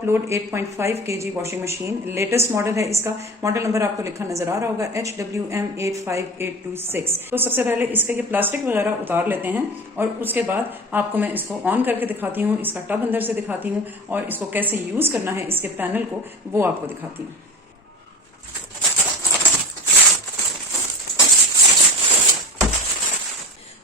Top load 8.5 kg washing machine, latest model है। इसका model number आपको लिखा नजर आ रहा होगा HWM85826। तो सबसे पहले इसका ये प्लास्टिक वगैरह उतार लेते हैं और उसके बाद आपको मैं इसको ऑन करके दिखाती हूँ, इसका टब अंदर से दिखाती हूँ और इसको कैसे यूज करना है इसके पैनल को वो आपको दिखाती हूँ।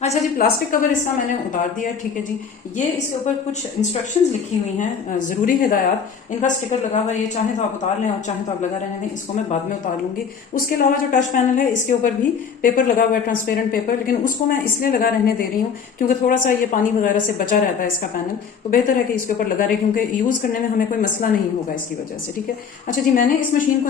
अच्छा जी, प्लास्टिक कवर इसका मैंने उतार दिया है, ठीक है जी। ये इसके ऊपर कुछ इंस्ट्रक्शंस लिखी हुई हैं, जरूरी हिदायत, इनका स्टिकर लगा हुआ है। ये चाहे तो आप उतार लें और चाहे तो आप लगा रहने दें, इसको मैं बाद में उतार लूंगी। उसके अलावा जो टच पैनल है इसके ऊपर भी पेपर लगा हुआ है, ट्रांसपेरेंट पेपर, लेकिन उसको मैं इसलिए लगा रहने दे रही हूँ क्योंकि थोड़ा सा ये पानी वगैरह से बचा रहता है इसका पैनल, तो बेहतर है कि इसके ऊपर लगा रहे क्योंकि यूज करने में हमें कोई मसला नहीं होगा इसकी वजह से, ठीक है। अच्छा जी, मैंने इस मशीन को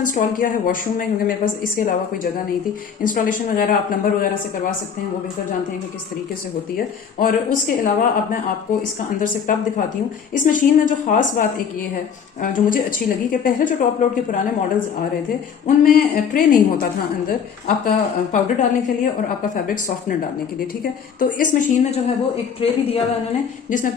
इंस्टॉल किया है वॉशरूम में क्योंकि मेरे पास इसके अलावा कोई जगह नहीं थी। इंस्टॉलेशन वगैरह आप प्लम्बर वगैरह से करवा सकते हैं, वो बेहतर जानते हैं कि किस तरीके से होती है। और उसके अलावा अब मैं आपको इसका अंदर से टब दिखाती हूँ। इस मशीन में जो खास बात एक ये है जो मुझे अच्छी लगी कि पहले जो टॉप लोड के पुराने मॉडल्स आ रहे थे उनमें ट्रे नहीं होता था अंदर आपका पाउडर डालने के लिए और आपका फैब्रिक सॉफ्टनर डालने के लिए, ठीक है। तो इस मशीन में जो है वो एक ट्रे भी दिया हुआ है उन्होंने, जिसमें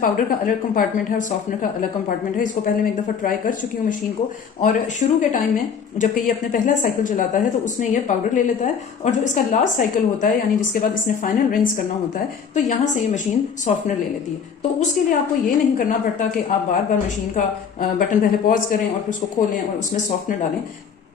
पाउडर का अलग कंपार्टमेंट है और सॉफ्टनर का अलग कंपार्टमेंट है। इसको पहले मैं एक दफा ट्राई कर चुकी हूँ मशीन को, और शुरू के टाइम में जबकि ये अपने पहला साइकिल चलाता है तो उसमें ये पाउडर ले लेता है, और जो इसका लास्ट साइकिल होता है यानी जिसके बाद इसने फाइनल रिंस करना होता है तो यहाँ से ये मशीन सॉफ्टनर ले लेती है। तो उसके लिए आपको ये नहीं करना पड़ता कि आप बार बार मशीन का बटन पहले पॉज करें और फिर उसको खोलें और उसमें सॉफ्टनर डालें।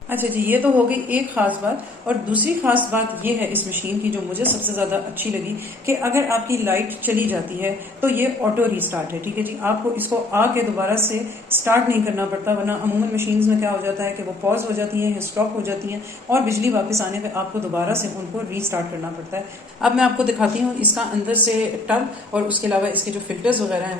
अच्छा जी, ये तो हो गई एक खास बात। और दूसरी खास बात ये है इस मशीन की जो मुझे सबसे ज्यादा अच्छी लगी कि अगर आपकी लाइट चली जाती है तो ये ऑटो रीस्टार्ट है, ठीक है जी। आपको इसको आके दोबारा से स्टार्ट नहीं करना पड़ता, वरना अमूमन मशीन्स में क्या हो जाता है कि वो पॉज हो जाती हैं, स्टॉप हो जाती हैं और बिजली वापस आने पर आपको दोबारा से उनको रीस्टार्ट करना पड़ता है। अब मैं आपको दिखाती हूँ इसका अंदर से टब और उसके अलावा इसके जो फिल्टर्स वगैरह हैं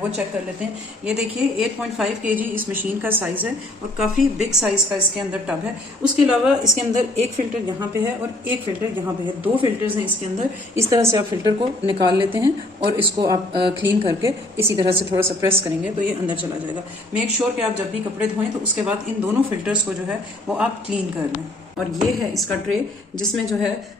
वो चेक कर लेते हैं। ये देखिए 8.5 kg इस मशीन का साइज है और काफी बिग साइज का इसके अंदर टब है। उसके अलावा इसके अंदर एक फिल्टर यहाँ पे है और एक फिल्टर यहाँ पे है, दो फिल्टर्स हैं इसके अंदर। इस तरह से आप फिल्टर को निकाल लेते हैं और इसको आप क्लीन करके इसी तरह से थोड़ा सा प्रेस करेंगे तो ये अंदर चला जाएगा। मेक श्योर कि आप जब भी कपड़े धोएं तो उसके बाद इन दोनों फिल्टर्स को जो है वो आप क्लीन कर लें। और ये है इसका ट्रे जिसमें जो है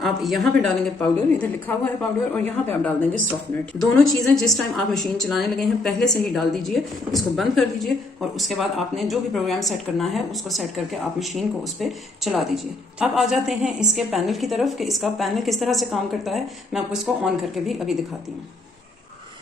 आप यहाँ पे डालेंगे पाउडर, इधर लिखा हुआ है पाउडर, और यहाँ पे आप डाल देंगे सॉफ्टनर। दोनों चीजें जिस टाइम आप मशीन चलाने लगे हैं पहले से ही डाल दीजिए, इसको बंद कर दीजिए और उसके बाद आपने जो भी प्रोग्राम सेट करना है उसको सेट करके आप मशीन को उस पर चला दीजिए। अब आ जाते हैं इसके पैनल की तरफ कि इसका पैनल किस तरह से काम करता है। मैं आपको इसको ऑन करके भी अभी दिखाती हूँ।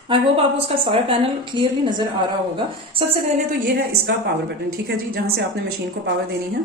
आई होप आपको उसका सारा पैनल क्लियरली नजर आ रहा होगा। सबसे पहले तो ये है इसका पावर बटन, ठीक है जी, जहां से आपने मशीन को पावर देनी है।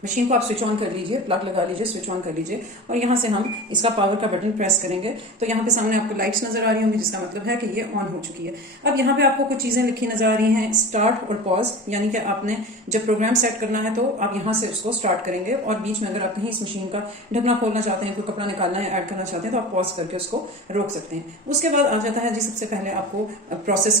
मशीन को आप स्विच ऑन कर लीजिए, प्लग लगा लीजिए, स्विच ऑन कर लीजिए और यहाँ से हम इसका पावर का बटन प्रेस करेंगे तो यहाँ पे सामने आपको लाइट्स नजर आ रही होंगी, जिसका मतलब है कि ये ऑन हो चुकी है। अब यहाँ पे आपको कुछ चीजें लिखी नजर आ रही हैं, स्टार्ट और पॉज, यानी कि आपने जब प्रोग्राम सेट करना है तो आप यहाँ से उसको स्टार्ट करेंगे और बीच में अगर आप कहीं इस मशीन का ढकना खोलना चाहते हैं, कोई कपड़ा निकालना है, ऐड करना चाहते हैं तो आप पॉज करके उसको रोक सकते हैं। उसके बाद आ जाता है जी सबसे पहले आपको प्रोसेस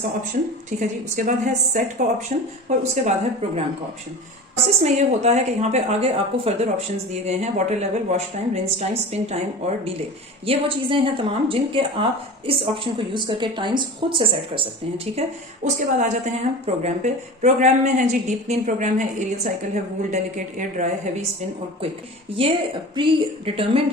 का ऑप्शन, ठीक है जी। उसके बाद है सेट का ऑप्शन और उसके बाद है प्रोग्राम का ऑप्शन। प्रोसेस में ये होता है कि यहाँ पे आगे आपको फर्दर ऑप्शंस दिए गए हैं, water level, wash time, rinse time, spin time और डिले। ये वो चीजें हैं तमाम जिनके आप इस ऑप्शन को यूज करके टाइम्स खुद से सेट कर सकते हैं, ठीक है। उसके बाद आ जाते हैं हम प्रोग्राम पे। प्रोग्राम में है जी डीप क्लीन प्रोग्राम है, एरियल साइकिल है, wool, delicate, air dry, heavy, spin और क्विक। ये प्री डिटर्मिन्ड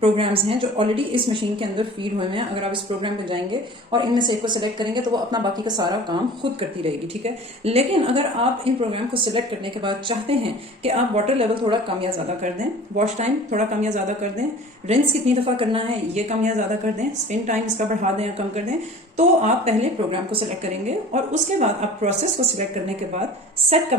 प्रोग्राम्स हैं जो ऑलरेडी इस मशीन के अंदर फीड हुए हैं। अगर आप इस प्रोग्राम पे जाएंगे और इनमें से एक को सिलेक्ट करेंगे तो वो अपना बाकी का सारा काम खुद करती रहेगी, ठीक है। लेकिन अगर आप इन प्रोग्राम को सिलेक्ट करने के बाद चाहते हैं कि आप वाटर लेवल थोड़ा कम या ज्यादा कर दें, वॉश टाइम थोड़ा कम या ज्यादा कर दें, रिंस कितनी दफा करना है ये कम या ज्यादा कर दें, स्पिन टाइम इसका बढ़ा दें या कम कर दें, तो आप पहले प्रोग्राम को सिलेक्ट करेंगे और उसके बाद आप प्रोसेस को सिलेक्ट करने के बाद सेट का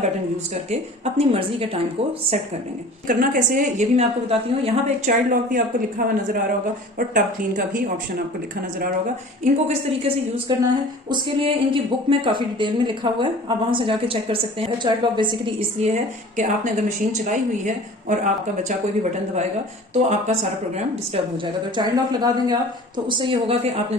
बटन यूज करके अपनी मर्जी के टाइम को सेट कर लेंगे। करना कैसे है ये भी मैं आपको बताती हूँ। यहाँ पे एक चाइल्ड लॉक भी आपको लिखा हुआ नजर आ रहा होगा और टब क्लीन का भी ऑप्शन आपको लिखा नजर आ रहा होगा। इनको किस तरीके से यूज करना है उसके लिए इनकी बुक में काफी डिटेल में लिखा हुआ है, आप वहां से जाके चेक कर सकते हैं। चाइल्ड लॉक बेसिकली इसलिए है कि आपने अगर मशीन चलाई हुई है और आपका बच्चा कोई भी बटन दबाएगा तो आपका सारा प्रोग्राम डिस्टर्ब हो जाएगा। तो चाइल्ड लॉक लगा देंगे आप तो उससे ये होगा कि आपने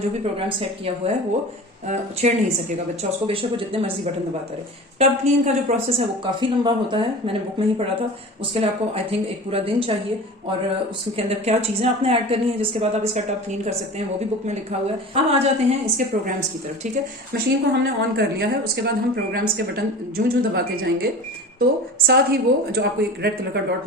जो भी प्रोग्राम सेट किया हुआ है वो छेड़ नहीं सकेगा बच्चा उसको, बेशक वो जितने मर्जी बटन दबाता रहे। टब क्लीन का जो प्रोसेस है वो काफी लंबा होता है, मैंने बुक में ही पढ़ा था। उसके लिए आपको आई थिंक एक पूरा दिन चाहिए और उसके अंदर क्या चीजें आपने ऐड करनी है जिसके बाद आप इसका टब क्लीन कर सकते हैं वो भी बुक में लिखा हुआ है। अब आ जाते हैं इसके प्रोग्राम्स की तरफ, ठीक है। मशीन को हमने ऑन कर लिया है, उसके बाद हम प्रोग्राम्स के बटन जूं जूं दबाते जाएंगे तो साथ ही वो जो आपको एक रेड कलर का डॉट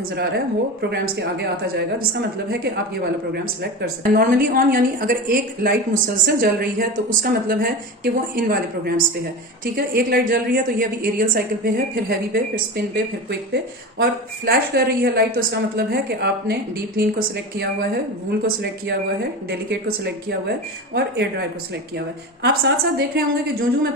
नजर आ रहा है वो प्रोग्राम्स के आगे आता जाएगा, जिसका मतलब है कि आप ये वाला प्रोग्राम सिलेक्ट कर सकते हैं। नॉर्मली ऑन यानी अगर एक लाइट मुसलसल जल रही है तो उसका मतलब है कि वो इन वाले प्रोग्राम्स पे है, ठीक है। एक लाइट जल रही है तो ये अभी एरियल साइकिल पे है, फिर हैवी पे, फिर स्पिन पे, फिर क्विक पे, और फ्लैश कर रही है लाइट तो इसका मतलब है कि आपने डीप क्लीन को सिलेक्ट किया हुआ है, वूल को सिलेक्ट किया हुआ है, डेलिकेट को सिलेक्ट किया हुआ है और एयर ड्राई को सिलेक्ट किया हुआ है। आप साथ साथ देख रहे होंगे कि जो मैं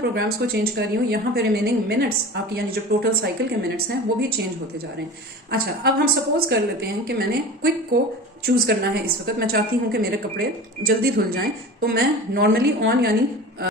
प्रोग्राम्स को चेंज कर रही हूँ यहाँ पे रिमेनिंग मिनट्स आपकी यानी जो टोटल साइकिल के मिनट्स हैं वो भी चेंज होते जा रहे हैं। अच्छा, अब हम सपोज कर लेते हैं कि मैंने क्विक को चूज करना है इस वक्त, मैं चाहती हूं कि मेरे कपड़े जल्दी धुल जाएं, तो मैं नॉर्मली ऑन यानी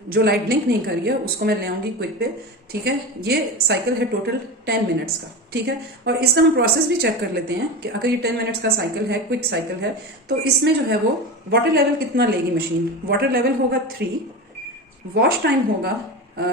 जो लाइट ब्लिंक नहीं कर रही है उसको मैं ले आऊंगी क्विक पे, ठीक है। ये साइकिल है टोटल 10 मिनट्स का, ठीक है। और इसका हम प्रोसेस भी चेक कर लेते हैं कि अगर ये 10 मिनट्स का साइकिल है, क्विक साइकिल है, तो इसमें जो है वो वाटर लेवल कितना लेगी मशीन। वाटर लेवल होगा 3, वॉश टाइम होगा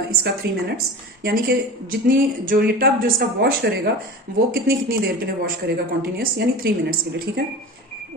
इसका 3 मिनट्स, यानी कि जितनी जो ये टब जो इसका वॉश करेगा वो कितनी देर के लिए वॉश करेगा कंटिन्यूस, यानी 3 मिनट्स के लिए, ठीक है।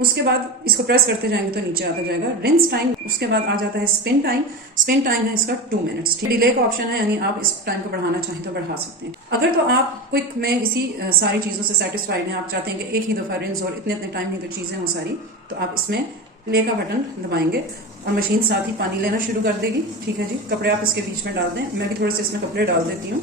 उसके बाद इसको प्रेस करते जाएंगे तो नीचे आता जाएगा रिंस टाइम। उसके बाद आ जाता है स्पिन टाइम। स्पिन टाइम है इसका 2 मिनट्स। डिले का ऑप्शन है, यानी आप इस टाइम को बढ़ाना चाहें तो बढ़ा सकते हैं। अगर तो आप क्विक में इसी सारी चीज़ों से सेटिस्फाइड हैं, आप चाहते हैं कि एक ही दफ़ा रिंस और इतने टाइम ही तो चीज़ें हों सारी, तो आप इसमें प्ले का बटन दबाएंगे और मशीन साथ ही पानी लेना शुरू कर देगी, ठीक है जी। कपड़े आप इसके बीच में डाल दें, मैं भी थोड़े से इसमें कपड़े डाल देती हूँ।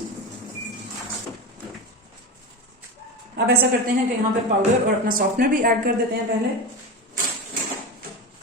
अब ऐसा करते हैं कि यहाँ पे पाउडर और अपना सॉफ्टनर भी ऐड कर देते हैं पहले।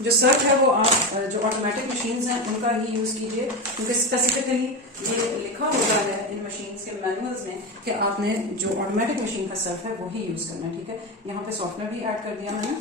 जो सर्फ है वो आप जो ऑटोमेटिक मशीन्स हैं उनका ही यूज कीजिए, क्योंकि स्पेसिफिकली ये लिखा होता है इन मशीन्स के मैनुअल्स में कि आपने जो ऑटोमेटिक मशीन का सर्फ है वो ही यूज करना है, ठीक है। यहाँ पे सॉफ्टनर भी ऐड कर दिया मैंने,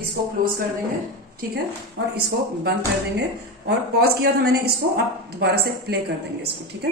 इसको क्लोज कर देंगे, ठीक है, और इसको बंद कर देंगे। और पॉज किया था मैंने इसको, आप दोबारा से प्ले कर देंगे इसको, ठीक है।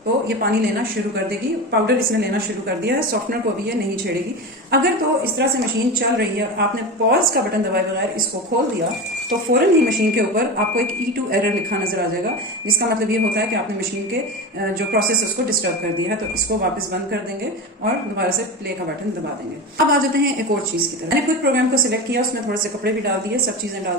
तो ये पानी लेना शुरू कर देगी, पाउडर इसने लेना शुरू कर दिया है, सॉफ्टनर को भी ये नहीं छेड़ेगी। अगर तो इस तरह से मशीन चल रही है, आपने पॉज का बटन दबाए बगैर इसको खोल दिया तो फौरन ही मशीन के ऊपर आपको एक E2 एरर लिखा नजर आ जाएगा, जिसका मतलब ये होता है कि आपने मशीन के जो प्रोसेस उसको डिस्टर्ब कर दिया है। तो इसको वापस बंद कर देंगे और दोबारा से प्ले का बटन दबा देंगे। अब आ जाते हैं एक और चीज की तरफ। मैंने क्विक प्रोग्राम को सिलेक्ट किया, उसमें थोड़े से कपड़े भी डाल दिए, सब चीजें डाल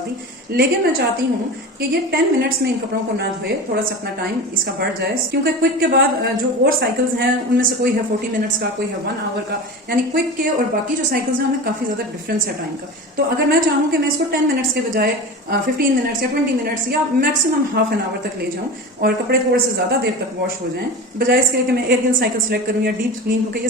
दी, लेकिन मैं चाहती हूँ कि ये 10 मिनट्स में इन कपड़ों को ना धोए, थोड़ा सा अपना टाइम इसका बढ़ जाए, क्योंकि क्विक के बाद जो और साइकिल्स हैं उनमें से कोई है 40 मिनट्स का, कोई है 1 आवर का, यानी क्विक के और बाकी जो साइकिल्स हैं उनमें काफी ज्यादा डिफरेंस है टाइम का। तो अगर मैं चाहूँ कि मैं इसको 10 मिनट्स के बजाय 15 मिनट्स या 20 मिनट्स या मैक्सिमम हाफ एन आवर तक ले जाऊं और कपड़े थोड़े से ज्यादा देर तक वॉश हो जाएं, बजाय इसके कि मैं एयरगिल साइकिल सेलेक्ट करूं या डीप क्लीन, क्योंकि ये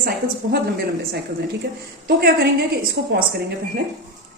साइकिल्स बहुत लंबे लंबे साइकिल्स हैं, ठीक है। तो क्या करेंगे कि इसको पॉज करेंगे पहले,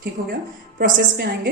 ठीक हो गया। प्रोसेस पे आएंगे,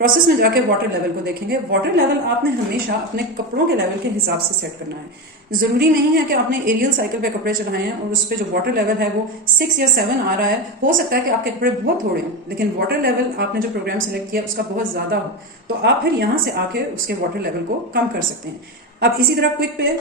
प्रोसेस में जाके वाटर लेवल को देखेंगे। वाटर लेवल आपने हमेशा अपने कपड़ों के लेवल के हिसाब से सेट करना है। जरूरी नहीं है कि आपने एरियल साइकिल पे कपड़े चढ़ाए हैं और उस पे जो वाटर लेवल है वो 6 या 7 आ रहा है। हो सकता है कि आपके कपड़े बहुत थोड़े हों, लेकिन वाटर लेवल आपने जो प्रोग्राम सेलेक्ट किया उसका बहुत ज्यादा हो, तो आप फिर यहाँ से आके उसके वाटर लेवल को कम कर सकते हैं। अब इसी तरह क्विक पे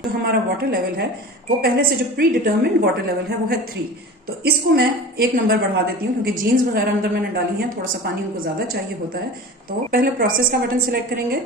जो हमारा वाटर लेवल है वो पहले से जो प्री डिटर्मिन्ड वाटर लेवल है वो है 3, तो इसको मैं 1 नंबर बढ़ा देती हूँ, क्योंकि जीन्स वगैरह अंदर मैंने डाली है, थोड़ा सा पानी उनको ज्यादा चाहिए होता है। तो पहले प्रोसेस का बटन सिलेक्ट करेंगे,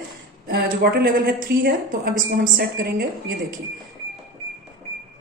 जो वाटर लेवल है 3 है, तो अब इसको हम सेट करेंगे। ये देखिए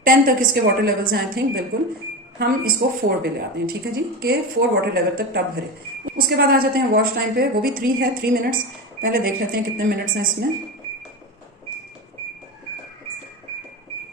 10 तक इसके वाटर लेवल्स हैं आई थिंक, बिल्कुल। हम इसको 4 पे ले आते हैं, ठीक है जी, कि 4 वाटर लेवल तक टब भरे। उसके बाद आ जाते हैं वॉश टाइम पे, वो भी 3 है, 3 मिनट्स। पहले देख लेते हैं कितने मिनट्स हैं इसमें,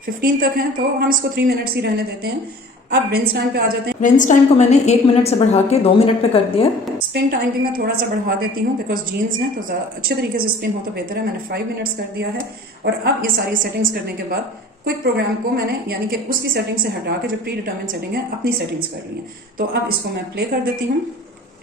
15 तक हैं, तो हम इसको 3 मिनट्स ही रहने देते हैं। अब रिंस टाइम पे आ जाते हैं। रिंस टाइम को मैंने 1 मिनट से बढ़ा के 2 मिनट पे कर दिया। स्पिन टाइम भी मैं थोड़ा सा बढ़ा देती हूँ, बिकॉज जीन्स हैं तो अच्छे तरीके से स्पिन हो तो बेहतर है। मैंने 5 मिनट्स कर दिया है। और अब ये सारी सेटिंग्स करने के बाद क्विक प्रोग्राम को मैंने यानी कि उसकी सेटिंग से हटा के जो प्री डिटर्मिन सेटिंग है अपनी सेटिंग्स कर ली है। तो अब इसको मैं प्ले कर देती हूँ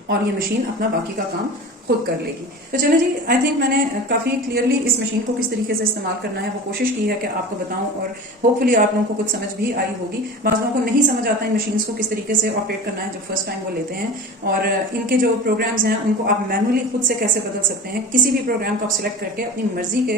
और ये मशीन अपना बाकी का काम खुद कर लेगी। तो चलिए जी, आई थिंक मैंने काफ़ी क्लियरली इस मशीन को किस तरीके से इस्तेमाल करना है वो कोशिश की है कि आपको बताऊं, और होपफुली आप लोगों को कुछ समझ भी आई होगी। बाज़ लोगों को नहीं समझ आता इन मशीन्स को किस तरीके से ऑपरेट करना है जब फर्स्ट टाइम वो लेते हैं, और इनके जो प्रोग्राम्स हैं उनको आप मैनुअली खुद से कैसे बदल सकते हैं। किसी भी प्रोग्राम को आप सिलेक्ट करके अपनी मर्जी के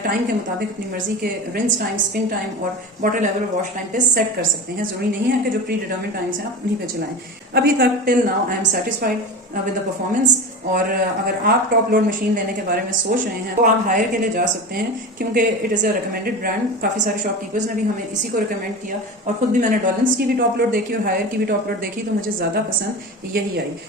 टाइम के मुताबिक अपनी मर्जी के रिंस टाइम, स्पिन टाइम और वाटर लेवल और वॉश टाइम पे सेट कर सकते हैं। जरूरी नहीं है कि जो प्री डिटर्मिन टाइम्स हैं आप उन्हीं पे चलाएं। अभी तक till now I am satisfied with the performance. और अगर आप टॉप लोड मशीन लेने के बारे में सोच रहे हैं तो आप हायर के लिए जा सकते हैं, क्योंकि it is a recommended brand. काफ़ी सारे शॉपकीपर्स ने भी हमें इसी को रिकमेंड किया, और खुद भी मैंने डॉलन्स की भी टॉप लोड देखी और हायर की भी टॉप लोड देखी, तो मुझे ज़्यादा पसंद यही आई।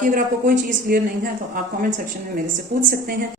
अगर आपको कोई चीज़ क्लियर नहीं है तो आप कॉमेंट सेक्शन में मेरे से पूछ सकते हैं।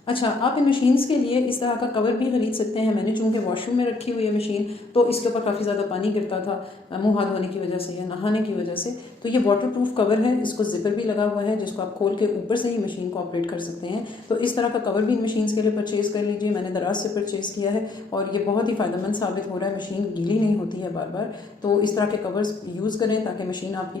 अच्छा, आप इन मशीन्स के लिए इस तरह का कवर भी खरीद सकते हैं। मैंने चूंकि वॉशरूम में रखी हुई है मशीन, तो इसके ऊपर काफ़ी ज़्यादा पानी गिरता था मुंह हाथ धोने की वजह से या नहाने की वजह से। तो ये वाटर प्रूफ कवर है, इसको जिपर भी लगा हुआ है जिसको आप खोल के ऊपर से ही मशीन को ऑपरेट कर सकते हैं। तो इस तरह का कवर भी इन मशीन्स के लिए परचेज़ कर लीजिए। मैंने दराज से परचेज़ किया है और ये बहुत ही फ़ायदेमंद साबित हो रहा है। मशीन गीली नहीं होती है बार बार। तो इस तरह के कवर्स यूज़ करें ताकि मशीन आपकी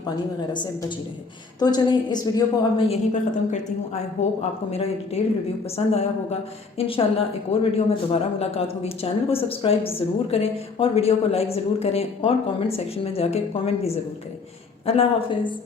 पानी वगैरह से बची रहे। तो चलिए इस वीडियो को अब मैं यहीं पर ख़त्म करती हूँ। आई होप आपको मेरा ये डिटेल्ड रिव्यू पसंद आया होगा। इंशाल्लाह एक और वीडियो में दोबारा मुलाकात होगी। चैनल को सब्सक्राइब ज़रूर करें और वीडियो को लाइक ज़रूर करें और कमेंट सेक्शन में जाके कमेंट भी ज़रूर करें। अल्लाह हाफिज़।